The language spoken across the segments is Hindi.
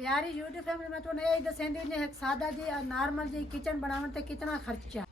प्यारी यूट्यूब फैमिली में तो नहीं दसेंदी ने एक सादा जी और नॉर्मल जी किचन बनावन ते कितना खर्चा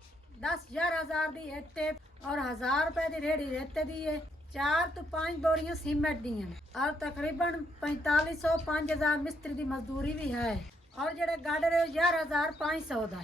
10,000 दी इट्टे और 1000 रुपए दी रेड़ी रेते दी है 4 तो 5 बोरियां सीमेंट दी हैं और तकरीबन 4500 5000 मिस्त्री दी मजदूरी भी है और जेड़े गाड़े 11,500 दा।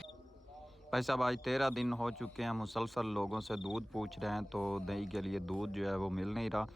भाई साहब आज 13 दिन हो चुके हैं, मुसलसल लोगों से दूध पूछ रहे हैं तो दही के लिए दूध जो है वो मिल नहीं रहा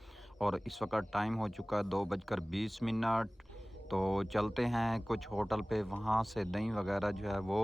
और इस वक्त टाइम हो चुका है 2:20। तो चलते हैं कुछ होटल पे, वहाँ से दही वगैरह जो है वो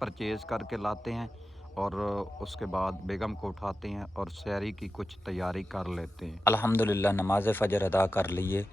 परचेज़ करके लाते हैं और उसके बाद बेगम को उठाते हैं और सहरी की कुछ तैयारी कर लेते हैं। अल्हम्दुलिल्लाह नमाज फ़जर अदा कर लिए।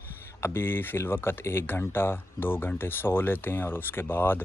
अभी फ़िलवक़्त 1 घंटा 2 घंटे सो लेते हैं और उसके बाद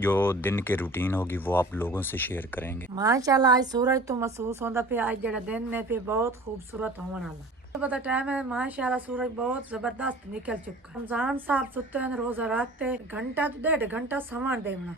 जो दिन की रूटीन होगी वो आप लोगों से शेयर करेंगे। माशाल्लाह आज सूरज तो महसूस होता पे आज जेड़ा दिन ने पे बहुत खूबसूरत होने वाला पता टाइम है। माशाल्लाह सूरज बहुत जबरदस्त निकल चुका। रमजान साहब सुते हैं रोजा रखते घंटा तो 1.5 घंटा सामान देना।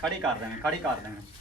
खड़ी कर देंगे, खड़ी कर देंगे।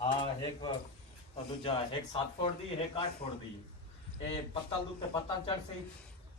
हाँ एक दूजा एक 7 फुट दी एक 8 फुट दी ये पत्तल दूते पत्तल चढ़ सी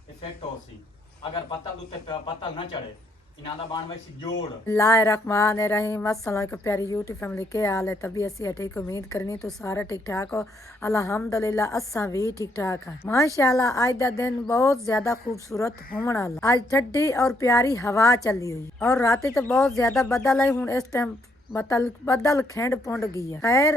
इफेक्ट हो सी अगर पत्तल दूते पत्तल ना चढ़े इनादा बाण में सी जोड़। बिस्मिल्लाहिर्रहमानिर्रहीम। अस्सलाम वालेकुम प्यारी यूट्यूब फैमिली के हाल है तभी असी ठीक उम्मीद करनी तो सारा ठीक ठाक हो। अल्हम्दुलिल्लाह असा भी ठीक ठाक है माशाल्लाह। आज दा दिन बहुत ज्यादा खूबसूरत होने वाला। आज ठंडी और प्यारी हवा चली हुई और रात तो बहुत ज्यादा बदल है। हुन इस टाइम बदल खेंड पुंड गई है। खैर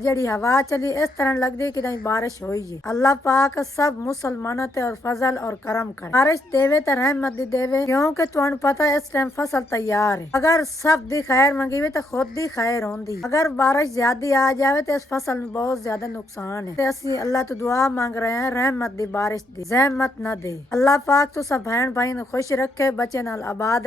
जड़ी हवा चली इस तरह लगती कि नहीं बारिश हुई है। अल्लाह पाक सब मुसलमानों ते और फजल और करम करे, बारिश देवे तो रहमत दी देवे क्योंकि तुहानू पता है इस टाइम फसल तैयार है। अगर सब दी खैर मंगीवे तो खुद दी खैर होंदी। अगर बारिश ज्यादा आ जावे तो इस फसल में बहुत ज्यादा नुकसान है। असी अल्लाह तो दुआ मांग रहे हैं रहमत दी बारिश दी जहमत न दे। अल्लाह पाक तो सब बहन भाई ने खुश रखे, बच्चे नाल आबाद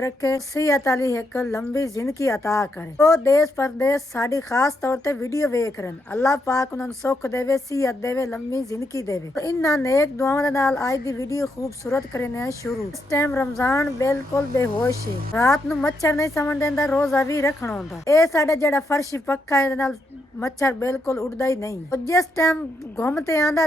रखे, सेहत वाली एक लंबी जिंदगी अता करे। तो देश परदेश साड़ी खास तौर ते वीडियो वेख रहे हैं। अल्लाह पाक उन्हें सुख देवे, सेहत देवे, लंबी जिंदगी देवे। तो इन्हां नेक दुआवां दे नाल आज दी वीडियो खूबसूरत करने हैं शुरू। इस टाइम रमजान बिल्कुल बेहोश है। रात नु मच्छर नहीं समझ देंदा, रोजा भी रखना होंदा। ए साडा जेड़ा फर्शी पक्का है नाल मच्छर बिल्कुल उड़दा ही नहीं। और जिस टाइम घूमते आंदा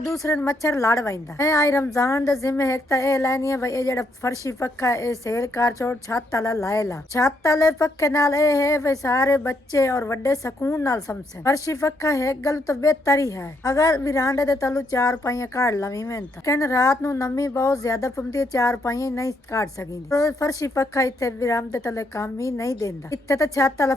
दूसरे मच्छर लड़ वैंदा। मैं आज रमजान दे जिम्मे एक ता ए लैनी है भाई ए जेड़ा फर्शी पक्का है ए सेल कार छोड़ छत वाला लाएला। छत वाले पक्के नाल ए है भाई सारे बच्चे और वड्डे सकून नाल समझे। फर्शी पक्का है गल तो बेहतर ही है। अगर विरांडे दे तलू 4 पाइयां काट लवी मैं कहन रात नु नमी बहुत ज्यादा पमती है 4 पाइयां नहीं काट सकी। तो फर्शी पक्का इतने विराम दे तले काम ही नहीं देंदा। इतने तो छत वाला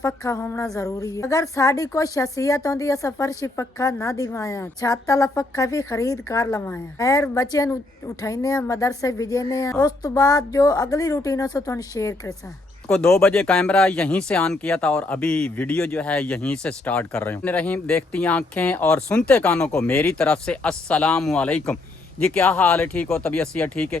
पक्का होना जरूरी है। अगर साड़ी कोई शख्सियत होंदी असा फर्शी पक्का ना दिवाया छत वाला पक्का भी खरीद कर लवाया। खैर बच्चे उठाइने मदरसे भेजने उस तो बाद जो अगली रूटीन से तुहानू शेयर कर को 2 बजे कैमरा यहीं से ऑन किया था और अभी वीडियो जो है यहीं से स्टार्ट कर रहे हैं। रहीम देखती आंखें और सुनते कानों को मेरी तरफ से अस्सलाम वालेकुम जी। क्या हाल है? ठीक हो? तबीयत से ठीक है?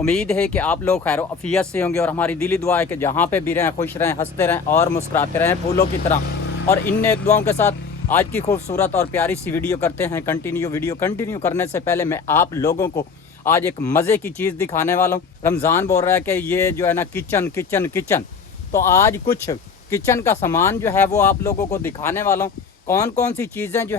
उम्मीद है कि आप लोग खैर अफियत से होंगे और हमारी दिली दुआ है कि जहाँ पे भी रहें खुश रहें, हंसते रहें और मुस्कुराते रहें फूलों की तरह। और इन नेक दुआओं के साथ आज की खूबसूरत और प्यारी सी वीडियो करते हैं कंटिन्यू। वीडियो कंटिन्यू करने से पहले मैं आप लोगों को आज एक मज़े की चीज़ दिखाने वाला हूँ। रमज़ान बोल रहा है कि ये जो है ना किचन किचन किचन, तो आज कुछ किचन का सामान जो है वो आप लोगों को दिखाने वाला हूँ। कौन कौन सी चीज़ें जो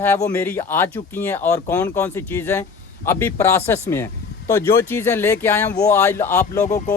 है वो मेरी आ चुकी हैं और कौन कौन सी चीज़ें अभी प्रोसेस में हैं। तो जो चीज़ें लेके आए हैं वो आज आप लोगों को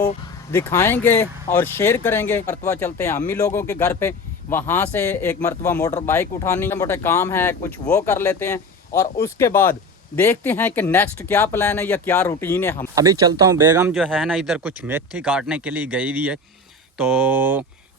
दिखाएंगे और शेयर करेंगे। मरतबा चलते हैं अम्मी लोगों के घर पे, वहाँ से एक मरतबा मोटर बाइक उठानी मोटे काम है कुछ वो कर लेते हैं और उसके बाद देखते हैं कि नेक्स्ट क्या प्लान है या क्या रूटीन है। हम अभी चलता हूँ, बेगम जो है ना इधर कुछ मेथी काटने के लिए गई हुई है तो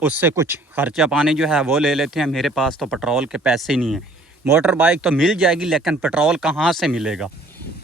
उससे कुछ खर्चा पानी जो है वो ले लेते हैं। मेरे पास तो पेट्रोल के पैसे ही नहीं है। मोटर बाइक तो मिल जाएगी लेकिन पेट्रोल कहाँ से मिलेगा।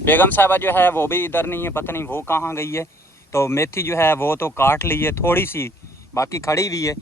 बेगम साहबा जो है वो भी इधर नहीं है, पता नहीं वो कहाँ गई है। तो मेथी जो है वो तो काट ली है थोड़ी सी, बाकी खड़ी हुई है।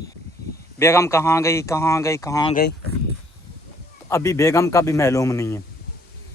बेगम कहाँ गई कहाँ गई कहाँ गई अभी बेगम का भी मालूम नहीं है।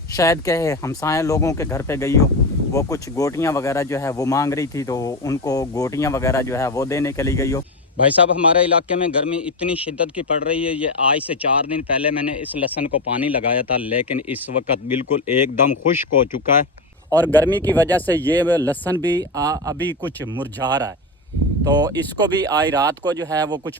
शायद कहे हमसाए लोगों के घर पे गई हो, वो कुछ गोटियाँ वगैरह जो है वो मांग रही थी तो उनको गोटियाँ वगैरह जो है वो देने के लिए गई हो। भाई साहब हमारे इलाके में गर्मी इतनी शिद्दत की पड़ रही है, ये आज से 4 दिन पहले मैंने इस लहसुन को पानी लगाया था, लेकिन इस वक्त बिल्कुल एकदम खुश्क हो चुका है और गर्मी की वजह से ये लहसुन भी अभी कुछ मुरझा रहा है। तो इसको भी आज रात को जो है वो कुछ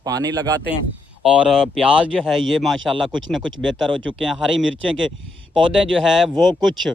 पानी लगाते हैं। और प्याज जो है ये माशाल्लाह कुछ न कुछ बेहतर हो चुके हैं। हरी मिर्चें के पौधे जो है वो कुछ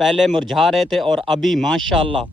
पहले मुरझा रहे थे और अभी माशाल्लाह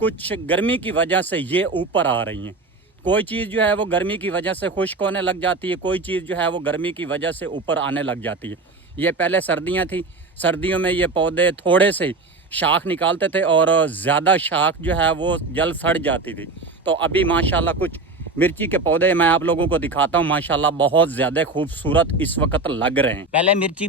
कुछ गर्मी की वजह से ये ऊपर आ रही हैं। कोई चीज़ जो है वो गर्मी की वजह से खुश्क होने लग जाती है, कोई चीज़ जो है वो गर्मी की वजह से ऊपर आने लग जाती है। ये पहले सर्दियां थी, सर्दियों में ये पौधे थोड़े से शाख निकालते थे और ज़्यादा शाख जो है वो जल्द सड़ जाती थी। तो अभी माशाल्लाह कुछ मिर्ची के पौधे मैं आप लोगों को दिखाता हूँ, माशाल्लाह बहुत ज़्यादा खूबसूरत इस वक्त लग रहे हैं। पहले मिर्ची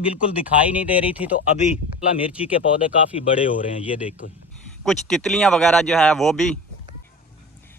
बिल्कुल दिखाई नहीं दे रही थी, तो अभी मिर्ची के पौधे काफ़ी बड़े हो रहे हैं। ये देखो कुछ तितलियाँ वगैरह जो है वो भी।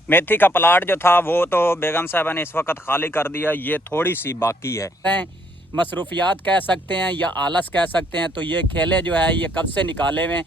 मेथी का प्लाट जो था वो तो बेगम साहबा ने इस वक्त खाली कर दिया, ये थोड़ी सी बाकी है। मसरूफियात कह सकते हैं या आलस कह सकते हैं। तो ये खेले जो है ये कब से निकाले हुए,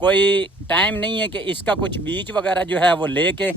कोई टाइम नहीं है कि इसका कुछ बीज वगैरह जो है वो लेके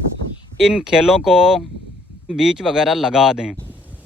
इन खेलों को बीज वगैरह लगा दें।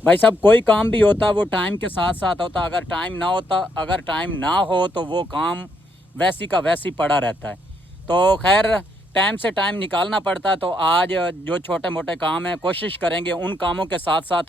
भाई साहब कोई काम भी होता है वो टाइम के साथ साथ होता, अगर टाइम ना होता, अगर टाइम ना हो तो वो काम वैसी का वैसी पड़ा रहता है। तो खैर टाइम से टाइम निकालना पड़ता है। तो आज जो छोटे मोटे काम हैं कोशिश करेंगे उन कामों के साथ साथ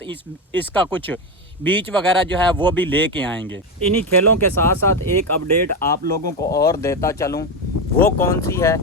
इसका कुछ बीज वगैरह जो है वो भी लेके आएंगे। इन्हीं खेलों के साथ साथ एक अपडेट आप लोगों को और देता चलूं, वो कौन सी है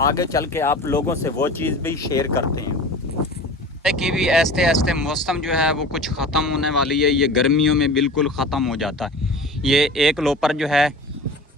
आगे चल के आप लोगों से वो चीज़ भी शेयर करते हैं कि भी ऐसे ऐसे मौसम जो है वो कुछ ख़त्म होने वाली है। ये गर्मियों में बिल्कुल ख़त्म हो जाता है। ये एक लोपर जो है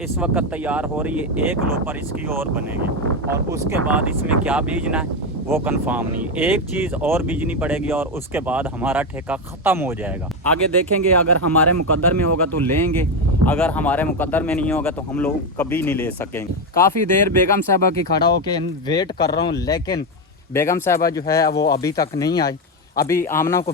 इस वक्त तैयार हो रही है, एक लोपर इसकी और बनेगी और उसके बाद इसमें क्या बीजना है वो कंफर्म नहीं। एक चीज़ और बीजनी पड़ेगी और उसके बाद हमारा ठेका ख़त्म हो जाएगा। आगे देखेंगे, अगर हमारे मुकद्दर में होगा तो लेंगे, अगर हमारे मुकद्दर में नहीं होगा तो हम लोग कभी नहीं ले सकेंगे। काफ़ी देर बेगम साहबा की खड़ा होकर वेट कर रहा हूँ, लेकिन बेगम साहबा जो है वो अभी तक नहीं आई। अभी आमना को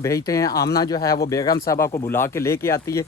भेजते हैं, आमना जो है वो बेगम साहबा को बुला के लेके आती है,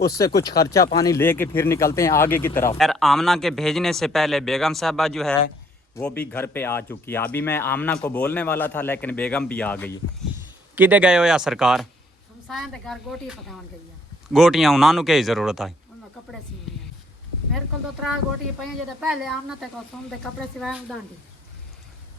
उससे कुछ खर्चा पानी लेके फिर निकलते हैं आगे की तरफ। खैर आमना के भेजने से पहले बेगम साहबा जो है वो भी घर पे आ चुकी है। अभी मैं आमना को बोलने वाला था लेकिन बेगम भी आ गई है। किधे गए हो या सरकार? घर गोटी पकावन गई है। गोटियां उन्होंने क्या ज़रूरत है? कपड़े सिलने मेरे को 2-3 गोटी पई जदे पहले आमना तक सुन दे कपड़े सिवाए उदांडी।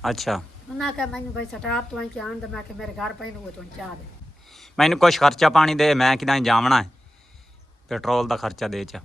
अच्छा ना के मैंने भाई सटाप तो के आंद मैं के मेरे घर पई हुए तो चाह दे मैंने कुछ खर्चा पानी दे, मैं किदा जावना है, पेट्रोल का खर्चा दे चा।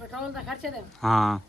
पेट्रोल का खर्चे दे? हाँ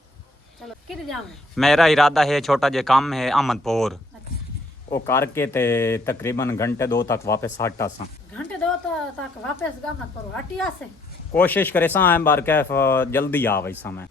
चलो किधर जाना? मेरा इरादा है छोटा जे काम है अहमदपुर, अच्छा वो करके ते तकरीबन घंटे 2 तक वापस हटा सा। घंटे 2 तक वापस अहमदपुर हटिया से कोशिश करे सा है बार कैफ जल्दी आ वैसा मैं।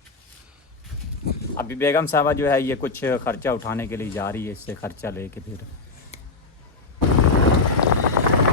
अभी बेगम साहबा जो है ये कुछ खर्चा उठाने के लिए जा रही है, इससे खर्चा लेके फिर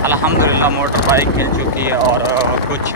अल्हम्दुलिल्लाह मोटर बाइक मिल चुकी है और कुछ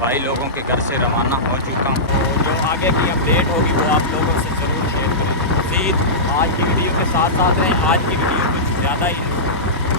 भाई लोगों के घर से रवाना हो चुका हूँ। तो जो आगे की अपडेट होगी वो आप लोगों से ज़रूर शेयर करें। मज़ीद आज की वीडियो के साथ साथ रहें, आज की वीडियो कुछ ज़्यादा ही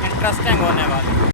इंटरेस्टिंग होने वाली है।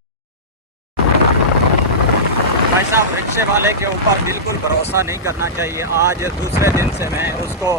भाई साहब रिक्शे वाले के ऊपर बिल्कुल भरोसा नहीं करना चाहिए। आज दूसरे दिन से मैं उसको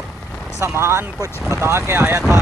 सामान कुछ बता के आया था,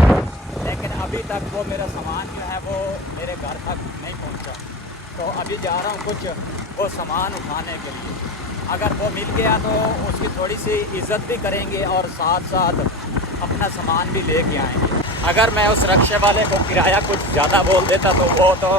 लेकिन अभी तक वो मेरा सामान जो है वो मेरे घर तक नहीं पहुंचा। तो अभी जा रहा हूँ कुछ वो सामान उठाने के लिए। अगर वो मिल गया तो उसकी थोड़ी सी इज़्ज़त भी करेंगे और साथ साथ अपना सामान भी लेके आएंगे। अगर मैं उस रिक्शे वाले को किराया कुछ ज़्यादा बोल देता तो वो तो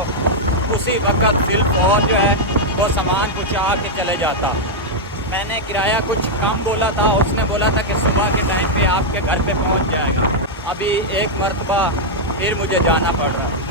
उसी वक्त फिलफौर जो है वो सामान पहुँचा के चले जाता। मैंने किराया कुछ कम बोला था, उसने बोला था कि सुबह के टाइम पे आपके घर पे पहुंच जाएगा। अभी एक मरतबा फिर मुझे जाना पड़ रहा है।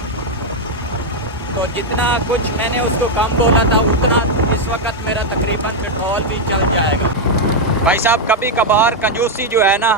तो जितना कुछ मैंने उसको कम बोला था उतना इस वक्त मेरा तकरीबन पेट्रोल भी चल जाएगा। भाई साहब कभी कभार कंजूसी जो है ना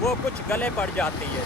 वो कुछ गले पड़ जाती है।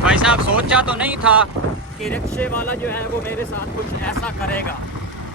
भाई साहब सोचा तो नहीं था कि रिक्शे वाला जो है वो मेरे साथ कुछ ऐसा करेगा,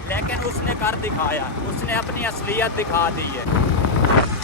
लेकिन उसने कर दिखाया, उसने अपनी असलियत दिखा दी है।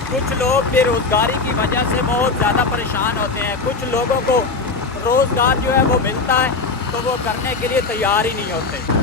कुछ लोग बेरोज़गारी की वजह से बहुत ज़्यादा परेशान होते हैं। कुछ लोगों को रोज़गार जो है वो मिलता है तो वो करने के लिए तैयार ही नहीं होते।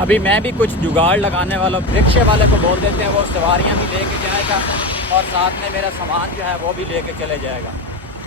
अभी मैं भी कुछ जुगाड़ लगाने वाला हूँ। रिक्शे वाले को बोल देते हैं वो सवारियाँ भी लेके जाएगा और साथ में मेरा सामान जो है वो भी लेके चले जाएगा।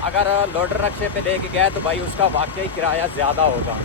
अगर लोडर रक्शे पे लेके गया तो भाई उसका वाकई किराया ज़्यादा होगा।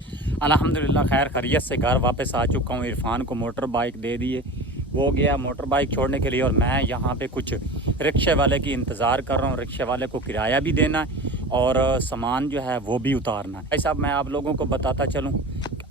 अल्हम्दुलिल्लाह खैर खैरियत से घर वापस आ चुका हूँ। इरफान को मोटर बाइक दे दिए, वो गया मोटर बाइक छोड़ने के लिए, और मैं यहाँ पे कुछ रिक्शे वाले की इंतज़ार कर रहा हूँ। रिक्शे वाले को किराया भी देना है और सामान जो है वो भी उतारना है। भाई साहब मैं आप लोगों को बताता चलूँ,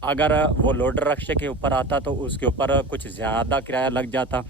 अगर वो लोडर रक्शे के ऊपर आता तो उसके ऊपर कुछ ज़्यादा किराया लग जाता,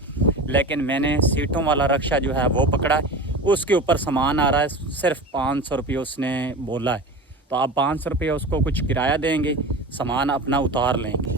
लेकिन मैंने सीटों वाला रक्शा जो है वो पकड़ा है। उसके ऊपर सामान आ रहा है सिर्फ 500 रुपये उसने बोला है, तो आप 500 रुपये उसको कुछ किराया देंगे, सामान अपना उतार लेंगे।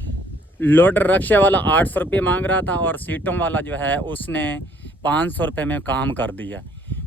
लोडर रक्शे वाला 800 रुपये मांग रहा था और सीटों वाला जो है उसने 500 रुपये में काम कर दिया।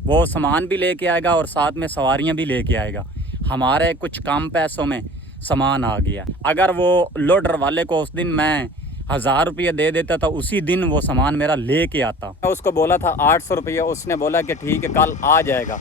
वो सामान भी लेके आएगा और साथ में सवारियां भी लेके आएगा। हमारे कुछ कम पैसों में सामान आ गया। अगर वो लोडर वाले को उस दिन मैं 1000 रुपये दे देता तो उसी दिन वो सामान मेरा लेके आता। मैं उसको बोला था 800 रुपये, उसने बोला कि ठीक है कल आ जाएगा।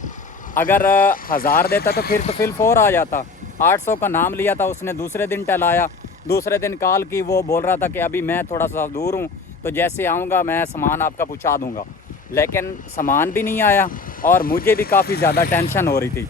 अगर 1000 देता तो फिर फोर आ जाता। 800 का नाम लिया था उसने, दूसरे दिन टलाया। दूसरे दिन कॉल की, वो बोल रहा था कि अभी मैं थोड़ा सा दूर हूँ तो जैसे आऊँगा मैं सामान आपका पहुँचा दूँगा, लेकिन सामान भी नहीं आया और मुझे भी काफ़ी ज़्यादा टेंशन हो रही थी।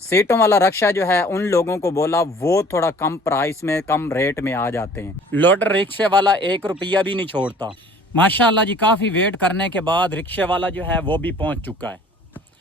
सीटों वाला रक्शा जो है उन लोगों को बोला वो थोड़ा कम प्राइस में कम रेट में आ जाते हैं। लोडर रिक्शे वाला 1 रुपया भी नहीं छोड़ता। माशाल्लाह जी काफ़ी वेट करने के बाद रिक्शे वाला जो है वो भी पहुंच चुका है।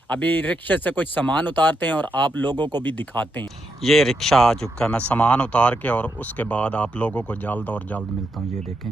अभी रिक्शे से कुछ सामान उतारते हैं और आप लोगों को भी दिखाते हैं। ये रिक्शा आ चुका है, मैं सामान उतार के और उसके बाद आप लोगों को जल्द और जल्द मिलता हूँ। ये देखें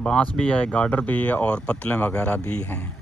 बांस भी है, गार्डर भी है और पतले वगैरह भी हैं।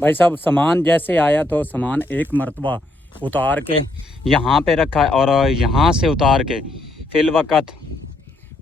भाई साहब सामान जैसे आया तो सामान एक मरतबा उतार के यहाँ पे रखा है और यहाँ से उतार के फिल वक़्त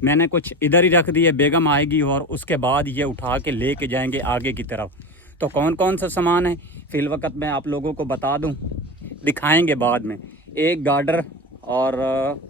मैंने कुछ इधर ही रख दिए। बेगम आएगी और उसके बाद ये उठा के लेके जाएंगे आगे की तरफ। तो कौन कौन सा सामान है फिल वक़्त मैं आप लोगों को बता दूं, दिखाएंगे बाद में। एक गार्डर और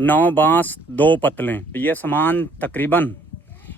9 बांस 2 पतलें। ये सामान तकरीबन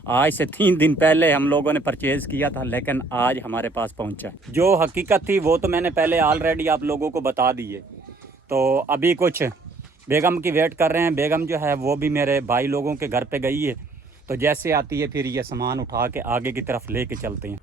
आज से 3 दिन पहले हम लोगों ने परचेज़ किया था, लेकिन आज हमारे पास पहुंचा। जो हकीकत थी वो तो मैंने पहले ऑलरेडी आप लोगों को बता दी है। तो अभी कुछ बेगम की वेट कर रहे हैं। बेगम जो है वो भी मेरे भाई लोगों के घर पे गई है, तो जैसे आती है फिर ये सामान उठा के आगे की तरफ लेके चलते हैं।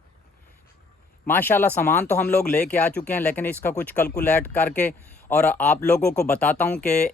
माशाल्लाह सामान तो हम लोग लेके आ चुके हैं, लेकिन इसका कुछ कैलकुलेट करके और आप लोगों को बताता हूँ कि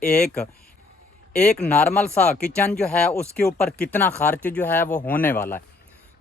एक नॉर्मल सा किचन जो है उसके ऊपर कितना खर्च जो है वो होने वाला है।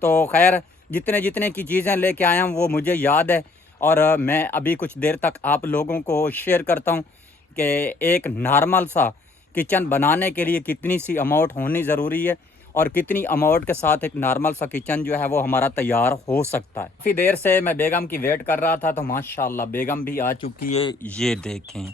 तो खैर जितने जितने की चीज़ें लेके आया हूँ वो मुझे याद है और मैं अभी कुछ देर तक आप लोगों को शेयर करता हूँ कि एक नॉर्मल सा किचन बनाने के लिए कितनी सी अमाउंट होनी ज़रूरी है और कितनी अमाउंट के साथ एक नॉर्मल सा किचन जो है वो हमारा तैयार हो सकता है। काफ़ी देर से मैं बेगम की वेट कर रहा था, तो माशाल्लाह बेगम भी आ चुकी है। ये देखें,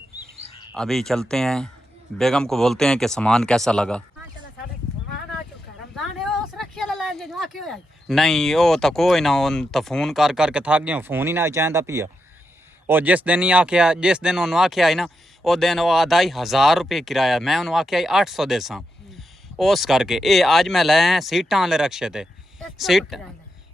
अभी चलते हैं, बेगम को बोलते हैं कि सामान कैसा लगा। नहीं वो तो कोई ना, तो फोन कर करके थक गया, फोन ही ना चाहता पिया। और जिस दिन ही आख्या, जिस दिन उन्होंने आख्या है ना वो दिन वो आधा ही 1000 रुपये किराया, मैं उन्होंने आख्या 800 देसा उस करके। ये आज मैं लाया है सीटा वाले रक्शे थे, सीट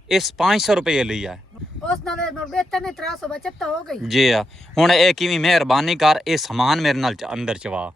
इस 500 रुपये लिया है जी। हूँ ये कि मेहरबानी कर ये सामान मेरे नाल अंदर चवा।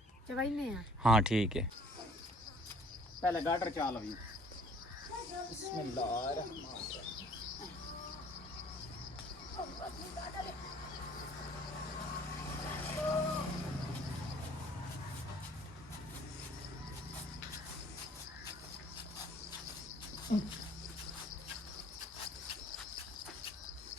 हाँ ठीक है, पहले गाटर चाल अभी।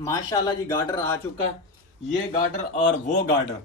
माशाल्लाह जी गार्डर आ चुका है। ये गार्डर और वो गार्डर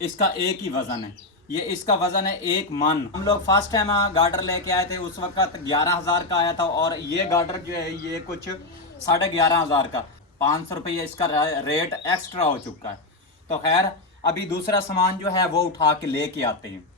इसका एक ही वजन है। ये इसका वजन है 1 मन। हम लोग फर्स्ट टाइम गार्डर लेके आए थे उस वक्त 11,000 का आया था और ये गार्डर जो है ये कुछ 11,500 का, 500 रुपये इसका रेट एक्स्ट्रा हो चुका है। तो खैर अभी दूसरा सामान जो है वो उठा के लेके आते हैं।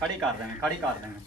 खड़ी कर देंगे, खड़ी कर देंगे।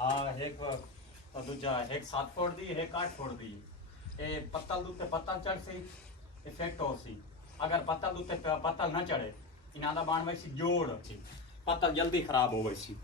हाँ एक दूजा एक 7 फुट दी, एक 8 फुट दी। ये पत्तल दूते पत्तल चढ़ सी इफेक्ट हो सी। अगर पत्तल दूते पत्तल ना चढ़े इन्हां दा बाण वैसी जोड़ सी, पत्तल जल्दी खराब हो वैसी।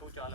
तू चल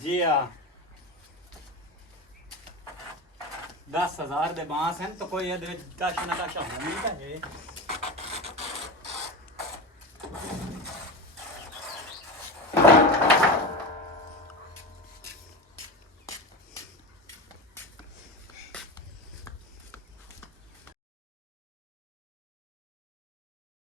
जी हाँ 10,000 दे बांस हैं तो कोई ये कश ना कश होनी है।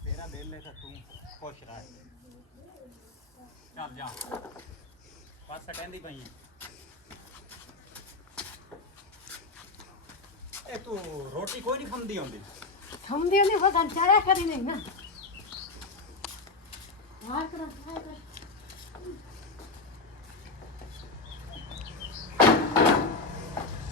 तेरा दिल है तो तू खुश रह। चल जा बस सटेंदी पई ए तू रोटी कोई नहीं खंदी होंदी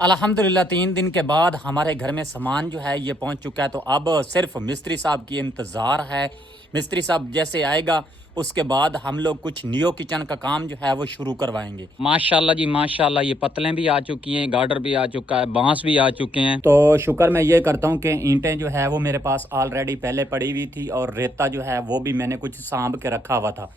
अल्हम्दुलिल्लाह 3 दिन के बाद हमारे घर में सामान जो है ये पहुंच चुका है। तो अब सिर्फ मिस्त्री साहब की इंतज़ार है। मिस्त्री साहब जैसे आएगा उसके बाद हम लोग कुछ न्यू किचन का काम जो है वो शुरू करवाएंगे। माशाल्लाह जी माशाल्लाह, ये पतलें भी आ चुकी हैं, गार्डर भी आ चुका है, बांस भी आ चुके हैं। तो शुक्र मैं ये करता हूँ कि ईंटें जो है वो मेरे पास ऑलरेडी पहले पड़ी हुई थी और रेता जो है वो भी मैंने कुछ सांभ के रखा हुआ था।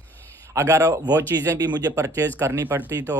अगर वो चीज़ें भी मुझे परचेज़ करनी पड़ती तो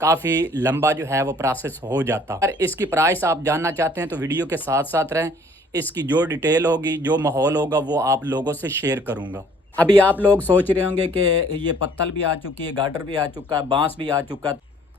काफ़ी लंबा जो है वो प्रोसेस हो जाता। अगर इसकी प्राइस आप जानना चाहते हैं तो वीडियो के साथ साथ रहें। इसकी जो डिटेल होगी, जो माहौल होगा वो आप लोगों से शेयर करूंगा। अभी आप लोग सोच रहे होंगे कि ये पत्तल भी आ चुकी है, गार्डर भी आ चुका है, बांस भी आ चुका है।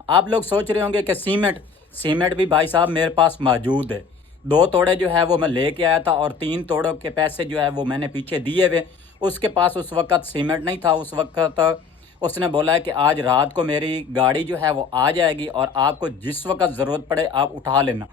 आप लोग सोच रहे होंगे कि सीमेंट भी भाई साहब मेरे पास मौजूद है। 2 तोड़े जो है वो मैं लेके आया था और 3 तोड़ों के पैसे जो है वो मैंने पीछे दिए हुए। उसके पास उस वक़्त सीमेंट नहीं था। उस वक़्त उसने बोला है कि आज रात को मेरी गाड़ी जो है वो आ जाएगी और आपको जिस वक़्त ज़रूरत पड़े आप उठा लेना।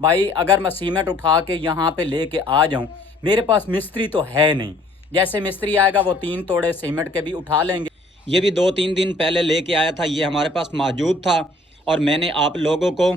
भाई अगर मैं सीमेंट उठा के यहाँ पे लेके आ जाऊँ, मेरे पास मिस्त्री तो है नहीं। जैसे मिस्त्री आएगा वो 3 तोड़े सीमेंट के भी उठा लेंगे। ये भी 2-3 दिन पहले लेके आया था, ये हमारे पास मौजूद था और मैंने आप लोगों को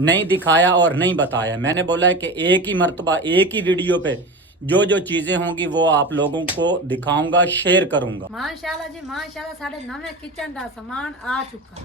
नहीं दिखाया और नहीं बताया। मैंने बोला है कि एक ही मर्तबा एक ही वीडियो पे जो जो चीज़ें होंगी वो आप लोगों को दिखाऊंगा, शेयर करूंगा। माशाल्लाह जी माशाल्लाह, साढ़े नवे किचन का सामान आ चुका।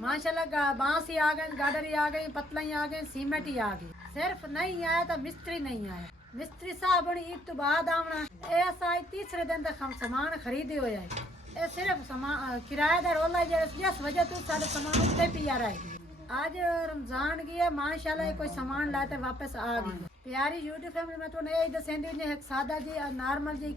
माशाल्लाह बांस ही आ गए, गाडर ही आ गई, पतला ही आ गए, सीमेंट ही आ गई। सिर्फ नहीं आया तो मिस्त्री नहीं आया। मिस्त्री साहब ने ईद तो बाद आना, ऐसा 3रे दिन तक हम सामान खरीदे हो जाए। ये सिर्फ सामान किराएदार वाला जिस वजह तो सारे सामान उत्ते पिया रहेगी। आज रमजान की है माशाल्लाह, कोई सामान लाते वापस आ गई। प्यारी यूट्यूब फैमिली में तो नहीं दसेंदी ने एक सादा जी नॉर्मल जी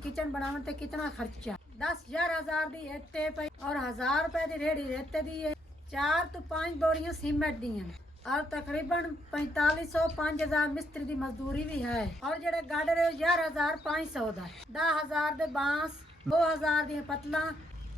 किचन बनाने ते कितना खर्चा 10,000 दी इट्टे पे और 1000 रुपए दी रेडी रेते दी है। 4 तो 5 बोरियां सीमेंट दी हैं और तकरीबन 4500-5000 मिस्त्री दी मजदूरी भी है। और जेडे गाडर 11,500 दा, 10,000 दे बांस, 2000 दी पतला,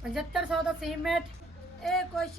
7500 दा सीमेंट। ਇਹ ਕੁਛ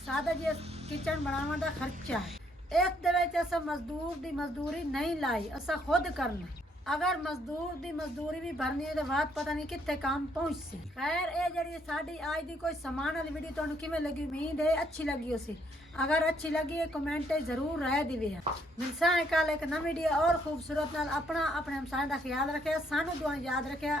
ਸਾਦਾ ਜੀ ਕਿਚਨ ਬਣਾਉਣ ਦਾ ਖਰਚਾ ਹੈ। ਇਸ ਦੇ ਵਿੱਚ ਅਸਾਂ ਮਜ਼ਦੂਰ ਦੀ ਮਜ਼ਦੂਰੀ ਨਹੀਂ ਲਾਈ, ਅਸਾਂ ਖੁਦ ਕਰਨਾ। ਅਗਰ ਮਜ਼ਦੂਰ ਦੀ ਮਜ਼ਦੂਰੀ ਵੀ ਭਰਨੀ ਹੈ ਤਾਂ ਬਾਅਦ ਪਤਾ ਨਹੀਂ ਕਿੱਥੇ ਕੰਮ ਪਹੁੰਚ ਸੀ। ਖੈਰ ਇਹ ਜਿਹੜੀ ਸਾਡੀ ਅੱਜ ਦੀ ਕੋਈ ਸਮਾਨ ਵਾਲੀ ਵੀਡੀਓ ਤੁਹਾਨੂੰ ਕਿਵੇਂ ਲੱਗੀ, ਉਮੀਦ ਹੈ ਅੱਛੀ ਲੱਗੀ ਹੋਸੀ। ਅਗਰ ਅੱਛੀ ਲੱਗੀ ਹੈ ਕਮੈਂਟ ਜ਼ਰੂਰ ਰਾਏ ਦਿਵੇ। ਮਿਲਸਾਂ ਕੱਲ ਇੱਕ ਨਵੀਂ ਵੀਡੀਓ ਔਰ ਖੂਬਸੂਰਤ ਨਾਲ। ਆਪਣਾ ਆਪਣੇ ਹਮਸਾਇਆਂ ਦਾ ਖਿਆਲ ਰੱਖਿਆ, ਸਾਨੂੰ ਦੁਆ ਯਾਦ ਰੱਖਿਆ।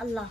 ਅੱਲਾ